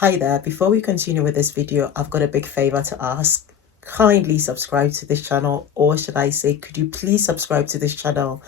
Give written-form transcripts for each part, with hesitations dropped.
Hi there, before we continue with this video, I've got a big favor to ask. Kindly subscribe to this channel, or should I say, could you please subscribe to this channel?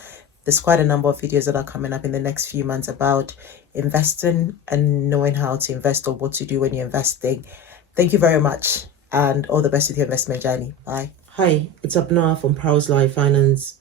There's quite a number of videos that are coming up in the next few months about investing and knowing how to invest or what to do when you're investing. Thank you very much and all the best with your investment journey. Bye. Hi, it's Abna from Prowse Life Finance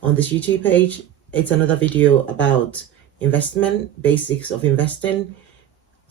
on this YouTube page. It's another video about investment, basics of investing.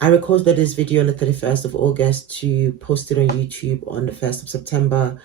I recorded this video on the 31st of August to post it on YouTube on the 1st of September,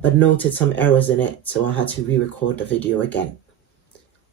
but noted some errors in it, so I had to re-record the video again.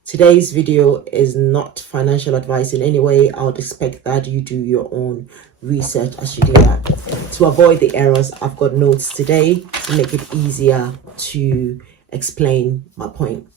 Today's video is not financial advice in any way. I would expect that you do your own research as you do that. To avoid the errors, I've got notes today to make it easier to explain my point.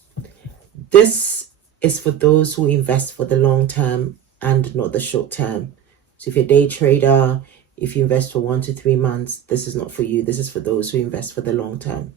This is for those who invest for the long term and not the short term. So if you're a day trader, if you invest for 1 to 3 months, this is not for you. This is for those who invest for the long term.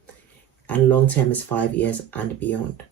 And long term is 5 years and beyond.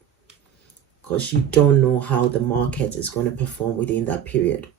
Because you don't know how the market is going to perform within that period.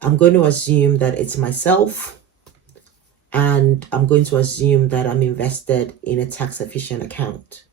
I'm going to assume that it's myself. And I'm going to assume that I'm invested in a tax efficient account.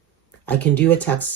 I can do a video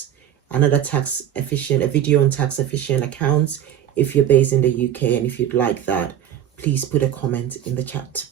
on tax efficient accounts if you're based in the UK, and if you'd like that, please put a comment in the chat.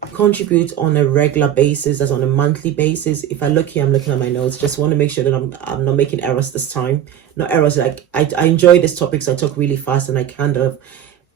Contribute on a regular basis, as on a monthly basis. If I look here, I'm looking at my notes. Just want to make sure that I'm not making errors this time. Not errors, like I enjoy this topic, so I talk really fast and I kind of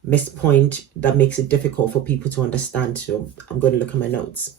miss point that makes it difficult for people to understand. So I'm going to look at my notes.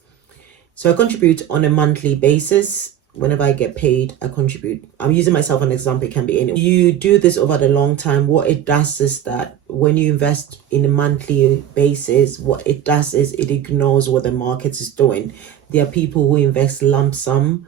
So I contribute on a monthly basis. Whenever I get paid, I contribute. I'm using myself as an example. It can be any. You do this over the long time. What it does is that when you invest in a monthly basis, what it does is it ignores what the market is doing. There are people who invest lump sum,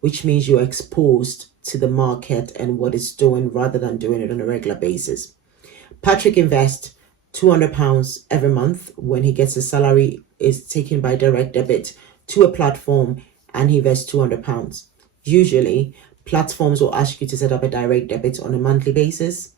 which means you're exposed to the market and what it's doing rather than doing it on a regular basis. Patrick invests £200 every month. When he gets his salary, is taken by direct debit to a platform, and he invests £200. Usually, platforms will ask you to set up a direct debit on a monthly basis.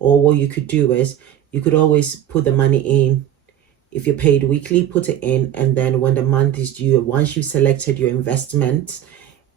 Or what you could do is, you could always put the money in. If you're paid weekly, put it in. And then when the month is due, once you've selected your investment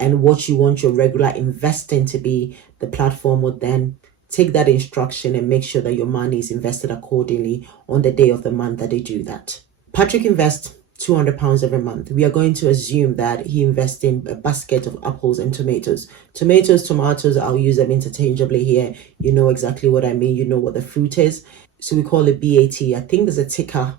and what you want your regular investing to be, the platform would then take that instruction and make sure that your money is invested accordingly on the day of the month that they do that. Patrick invests £200 every month. We are going to assume that he invests in a basket of apples and tomatoes. Tomatoes, I'll use them interchangeably here. You know exactly what I mean. You know what the fruit is. So we call it BAT. I think there's a ticker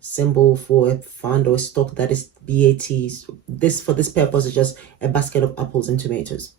symbol for a fund or a stock that is BAT. For this purpose, is just a basket of apples and tomatoes.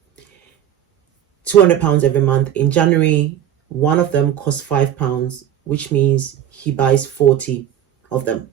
£200 every month. In January, one of them costs £5, which means he buys 40 of them.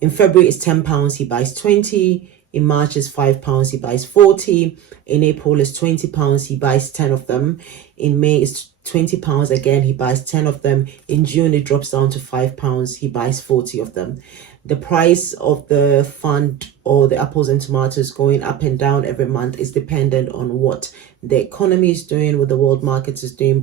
In February, it's £10, he buys 20. In March, it's £5, he buys 40. In April, it's £20, he buys 10 of them. In May, it's £20 again, he buys 10 of them. In June, it drops down to £5, he buys 40 of them. The price of the fund or the apples and tomatoes going up and down every month is dependent on what the economy is doing, what the world market is doing,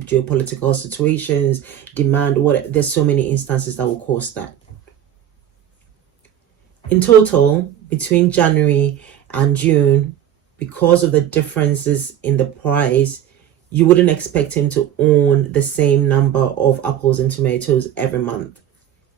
geopolitical situations, demand, there's so many instances that will cause that. In total, between January and June, because of the differences in the price, you wouldn't expect him to own the same number of apples and tomatoes every month.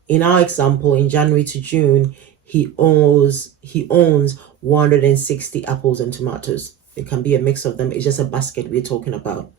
In our example, in January to June, he owns 160 apples and tomatoes. It can be a mix of them. It's just a basket we're talking about.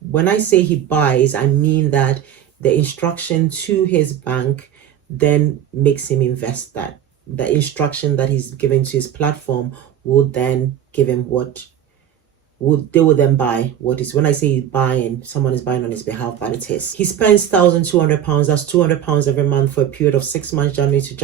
When I say he buys, I mean that the instruction to his bank then makes him invest that. The instruction that he's given to his platform would then give him they will then buy what is. When I say he's buying, someone is buying on his behalf, but it is. He spends £1,200. That's £200 every month for a period of 6 months, January to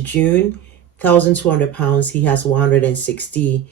June. £1,200. He has 160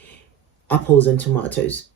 apples and tomatoes.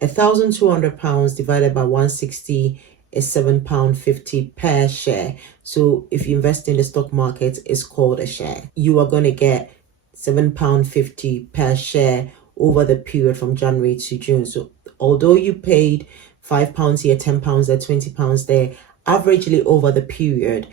£1,200 divided by 160 is £7.50 per share. So if you invest in the stock market, it's called a share. You are going to get £7.50 per share over the period from January to June. So although you paid £5 here, £10 there, £20 there, averagely over the period,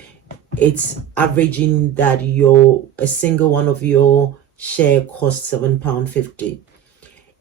it's averaging that a single one of your share costs £7.50.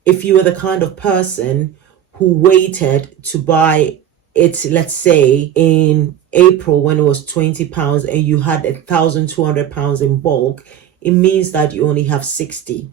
If you were the kind of person who waited to buy it, let's say in April when it was £20 and you had £1,200 in bulk, it means that you only have 60.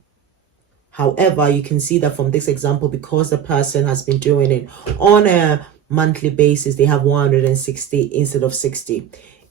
However, you can see that from this example, because the person has been doing it on a monthly basis, they have 160 instead of 60.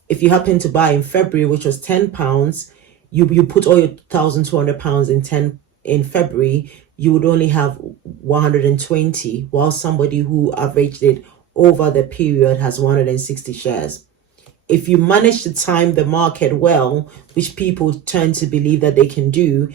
If you happen to buy in February, which was £10, you put all your £1,200 in February, you would only have 120, while somebody who averaged it over the period has 160 shares. If you manage to time the market well, which people tend to believe that they can do,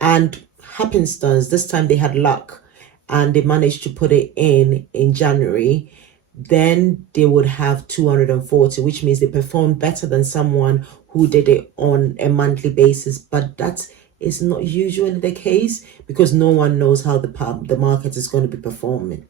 and happenstance, this time they had luck and they managed to put it in January, then they would have 240, which means they performed better than someone who did it on a monthly basis. But that is not usually the case because no one knows how the market is going to be performing.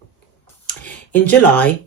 In July,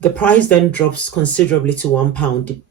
the price then drops considerably to £1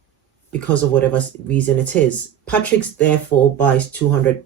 because of whatever reason it is. Patrick's therefore buys 200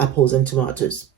apples and tomatoes.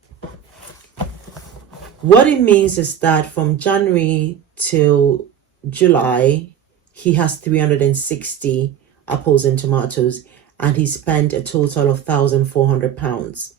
What it means is that from January till July, he has 360 apples and tomatoes, and he spent a total of £1,400,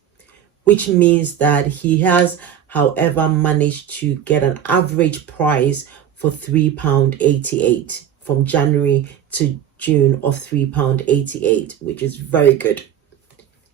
which means that he has, however, managed to get an average price for £3.88 from January to June of £3.88, which is very good.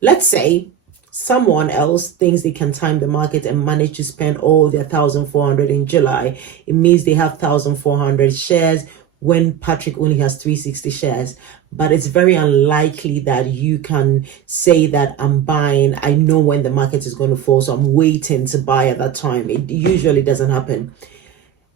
Let's say someone else thinks they can time the market and manage to spend all their 1,400 in July. It means they have 1,400 shares when Patrick only has 360 shares. But it's very unlikely that you can say that I'm buying, I know when the market is going to fall, so I'm waiting to buy at that time. It usually doesn't happen.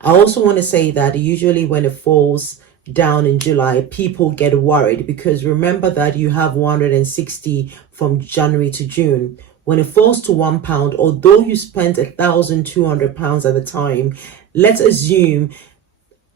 I also want to say that usually when it falls down in July, people get worried because remember that you have 160 from January to June. When it falls to £1, although you spent £1,200 at the time, let's assume,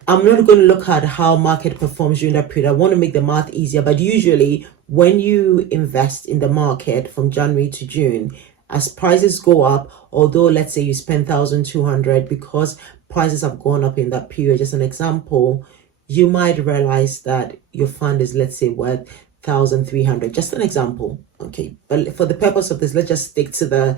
I'm not going to look at how market performs during that period. I want to make the math easier, but usually when you invest in the market from January to June, as prices go up, although let's say you spend 1,200, because prices have gone up in that period, just an example, you might realize that your fund is, let's say, worth 1,300, just an example. Okay, but for the purpose of this, let's just stick to the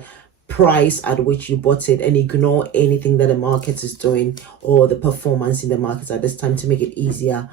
price at which you bought it and ignore anything that the market is doing or the performance in the markets at this time to make it easier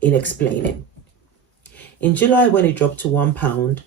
in explaining. In July, when it dropped to £1,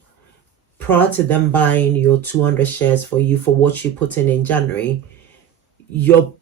prior to them buying your 200 shares for you for what you put in January, your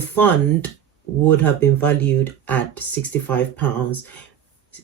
fund would have been valued at £65,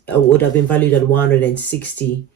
would have been valued at 160.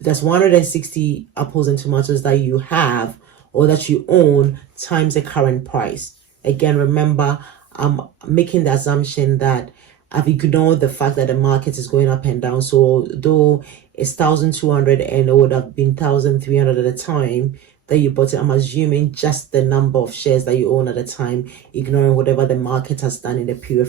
That's 160 apples and tomatoes that you have or that you own times the current price. Again, remember, I'm making the assumption that I've ignored the fact that the market is going up and down. So though it's 1,200 and it would have been 1,300 at the time that you bought it, I'm assuming just the number of shares that you own at the time, ignoring whatever the market has done in the period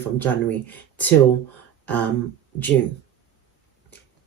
from January till June.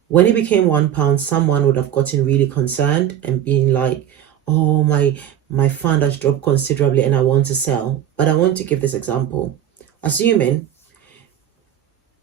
When it became £1, someone would have gotten really concerned and being like, oh, my fund has dropped considerably and I want to sell. But I want to give this example. Assuming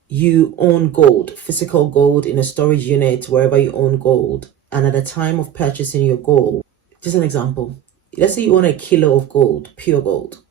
you own gold, physical gold in a storage unit, wherever you own gold, and at the time of purchasing your gold, just an example, let's say you own a kilo of gold, pure gold,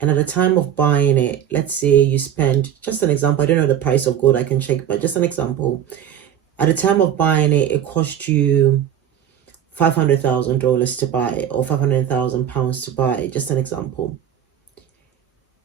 and at the time of buying it, let's say you spend, just an example, I don't know the price of gold, I can check, but just an example, at the time of buying it, it cost you $500,000 to buy it, or £500,000 to buy it, just an example.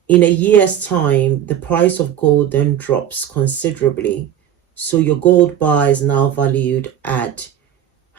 In a year's time, the price of gold then drops considerably. So your gold bar is now valued at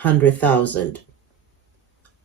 100,000.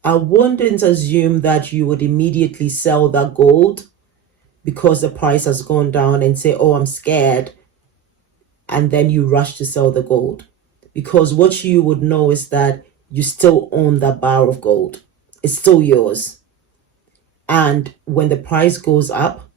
I wouldn't assume that you would immediately sell that gold because the price has gone down and say, oh, I'm scared. And then you rush to sell the gold. Because what you would know is that you still own that bar of gold. It's still yours. And when the price goes up,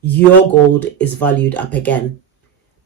your gold is valued up again.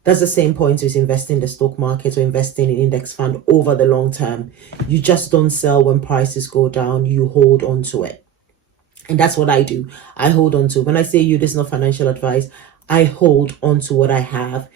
That's the same point with investing in the stock market or investing in index fund over the long term. You just don't sell when prices go down, you hold on to it. And that's what I do. I hold on to. When I say you, this is not financial advice. I hold on to what I have.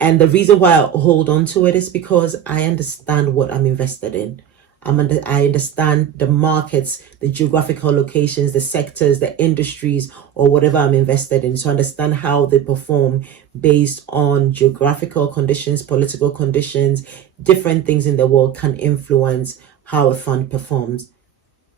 And the reason why I hold on to it is because I understand what I'm invested in. I understand the markets, the geographical locations, the sectors, the industries, or whatever I'm invested in. So I understand how they perform based on geographical conditions, political conditions, different things in the world can influence how a fund performs.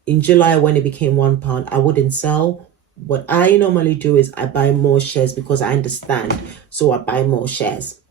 In July, when it became £1, I wouldn't sell. What I normally do is I buy more shares because I understand. So I buy more shares.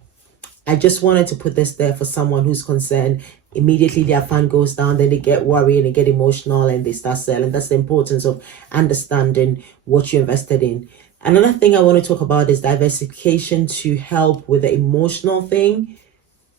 I just wanted to put this there for someone who's concerned. Immediately their fund goes down, then they get worried and they get emotional and they start selling. That's the importance of understanding what you invested in. Another thing I want to talk about is diversification to help with the emotional thing.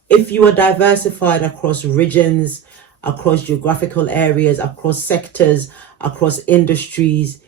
If you are diversified across regions, across geographical areas, across sectors, across industries,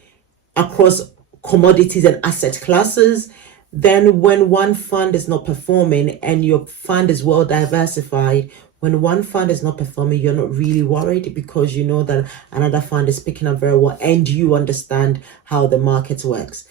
across commodities and asset classes, then when one fund is not performing and your fund is well diversified, when one fund is not performing, you're not really worried because you know that another fund is picking up very well and you understand how the market works.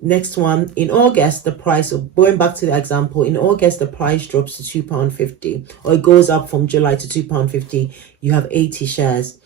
Next one, in August, the price of, going back to the example, in August, the price drops to £2.50, or it goes up from July to £2.50. You have 80 shares.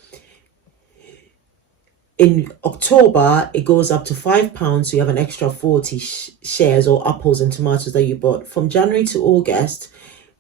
In October, it goes up to £5, so you have an extra 40 shares or apples and tomatoes that you bought. From January to August,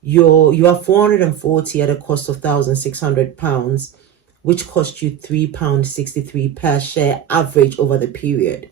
you have 440 at a cost of £1,600, which cost you £3.63 per share average over the period.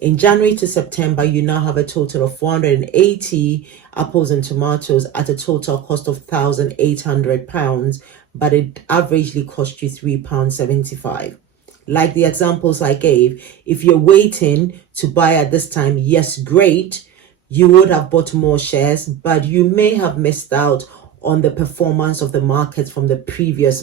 In January to September, you now have a total of 480 apples and tomatoes at a total cost of £1,800, but it averagely cost you £3.75. Like the examples I gave, if you're waiting to buy at this time, yes, great, you would have bought more shares, but you may have missed out on the performance of the markets from the previous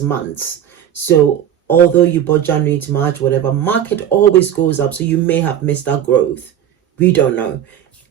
months. So although you bought January to March, whatever, market always goes up, so you may have missed that growth. We don't know.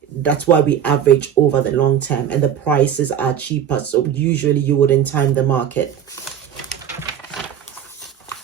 That's why we average over the long term, and the prices are cheaper, so usually you wouldn't time the market.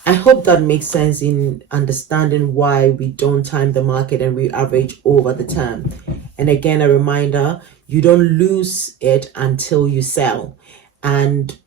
I hope that makes sense in understanding why we don't time the market and we average over the term. And again, a reminder, you don't lose it until you sell. And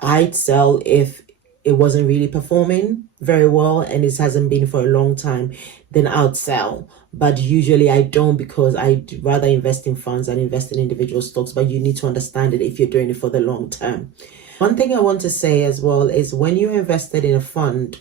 I'd sell if it wasn't really performing very well and it hasn't been for a long time, then I'd sell. But usually I don't, because I'd rather invest in funds than invest in individual stocks. But you need to understand it if you're doing it for the long term. One thing I want to say as well is when you're invested in a fund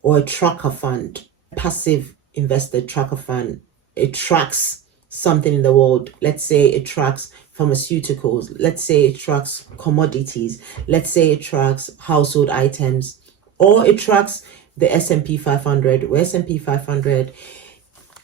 or a tracker fund, passive invested tracker fund, it tracks something in the world. Let's say it tracks pharmaceuticals. Let's say it tracks commodities. Let's say it tracks household items, or it tracks the S&P 500, where S&P 500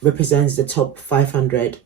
represents the top 500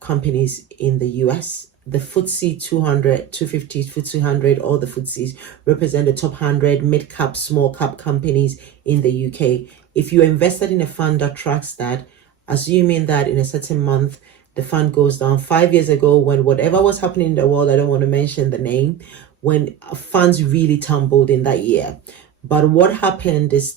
companies in the US. The FTSE 200, 250, FTSE 100, all the FTSEs represent the top 100 mid-cap, small-cap companies in the UK. If you're invested in a fund that tracks that, assuming that in a certain month, the fund goes down. 5 years ago, when whatever was happening in the world, I don't want to mention the name, when funds really tumbled in that year. But what happened is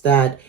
that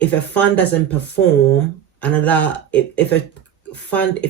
if a fund doesn't perform, if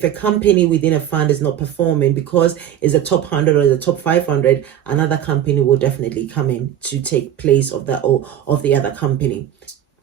a company within a fund is not performing because it's a top 100 or the top 500, another company will definitely come in to take place of that or of the other company.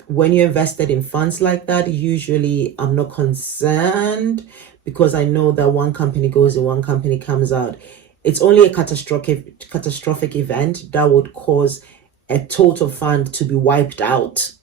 When you're invested in funds like that, usually I'm not concerned because I know that one company goes and one company comes out. It's only a catastrophic event that would cause a total fund to be wiped out,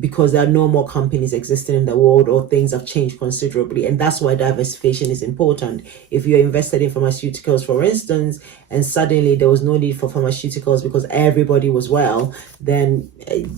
because there are no more companies existing in the world or things have changed considerably. And that's why diversification is important. If you're invested in pharmaceuticals, for instance, and suddenly there was no need for pharmaceuticals because everybody was well, then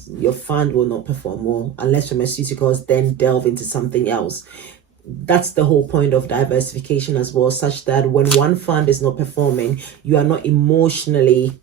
your fund will not perform well unless pharmaceuticals then delve into something else. That's the whole point of diversification as well, such that when one fund is not performing, you are not emotionally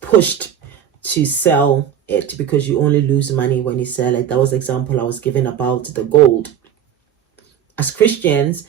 pushed to sell it because you only lose money when you sell it. That was the example I was giving about the gold. As Christians,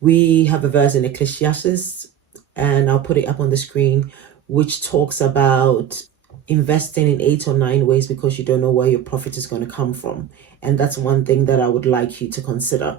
We have a verse in Ecclesiastes, and I'll put it up on the screen, which talks about investing in 8 or 9 ways because you don't know where your profit is going to come from. And that's one thing that I would like you to consider.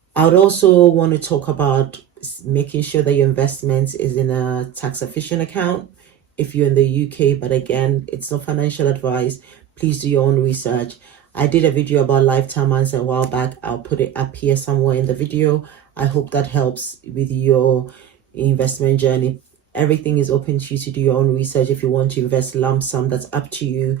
I would also want to talk about making sure that your investment is in a tax efficient account if you're in the UK. But again, it's not financial advice. Please do your own research. I did a video about lifetime mindset a while back. I'll put it up here somewhere in the video. I hope that helps with your investment journey. Everything is open to you to do your own research. If you want to invest lump sum, that's up to you.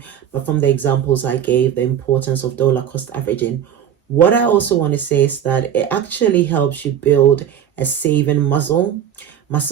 But from the examples I gave, the importance of dollar cost averaging, what I also want to say is that it actually helps you build a saving muscle, and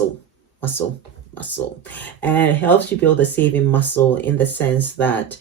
it helps you build a saving muscle in the sense that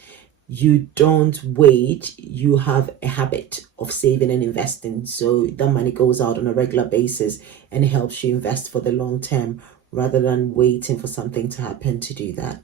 you don't wait, you have a habit of saving and investing. So that money goes out on a regular basis and it helps you invest for the long term rather than waiting for something to happen to do that.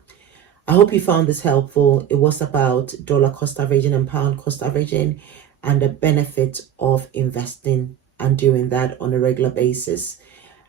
I hope you found this helpful. It was about dollar cost averaging and pound cost averaging and the benefit of investing and doing that on a regular basis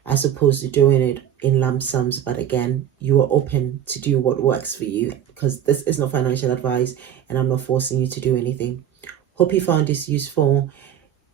as opposed to doing it in lump sums. But again, you are open to do what works for you because this is not financial advice and I'm not forcing you to do anything. Hope you found this useful.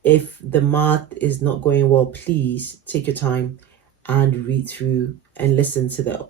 If the math is not going well, please take your time and read through and listen to the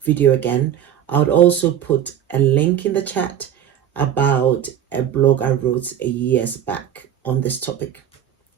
video again. I would also put a link in the chat about a blog I wrote a years back on this topic.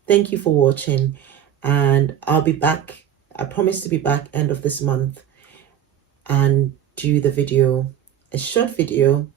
Thank you for watching, and I'll be back. I promise to be back end of this month and do the video, a short video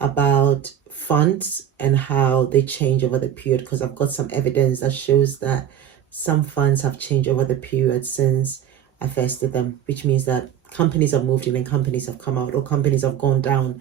about funds and how they change over the period, because I've got some evidence that shows that some funds have changed over the period since I first did them, which means that companies have moved in and companies have come out, or companies have gone down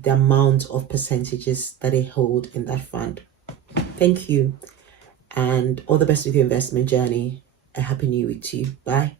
the amount of percentages that they hold in that fund. Thank you, and all the best with your investment journey. A happy new week to you. Bye.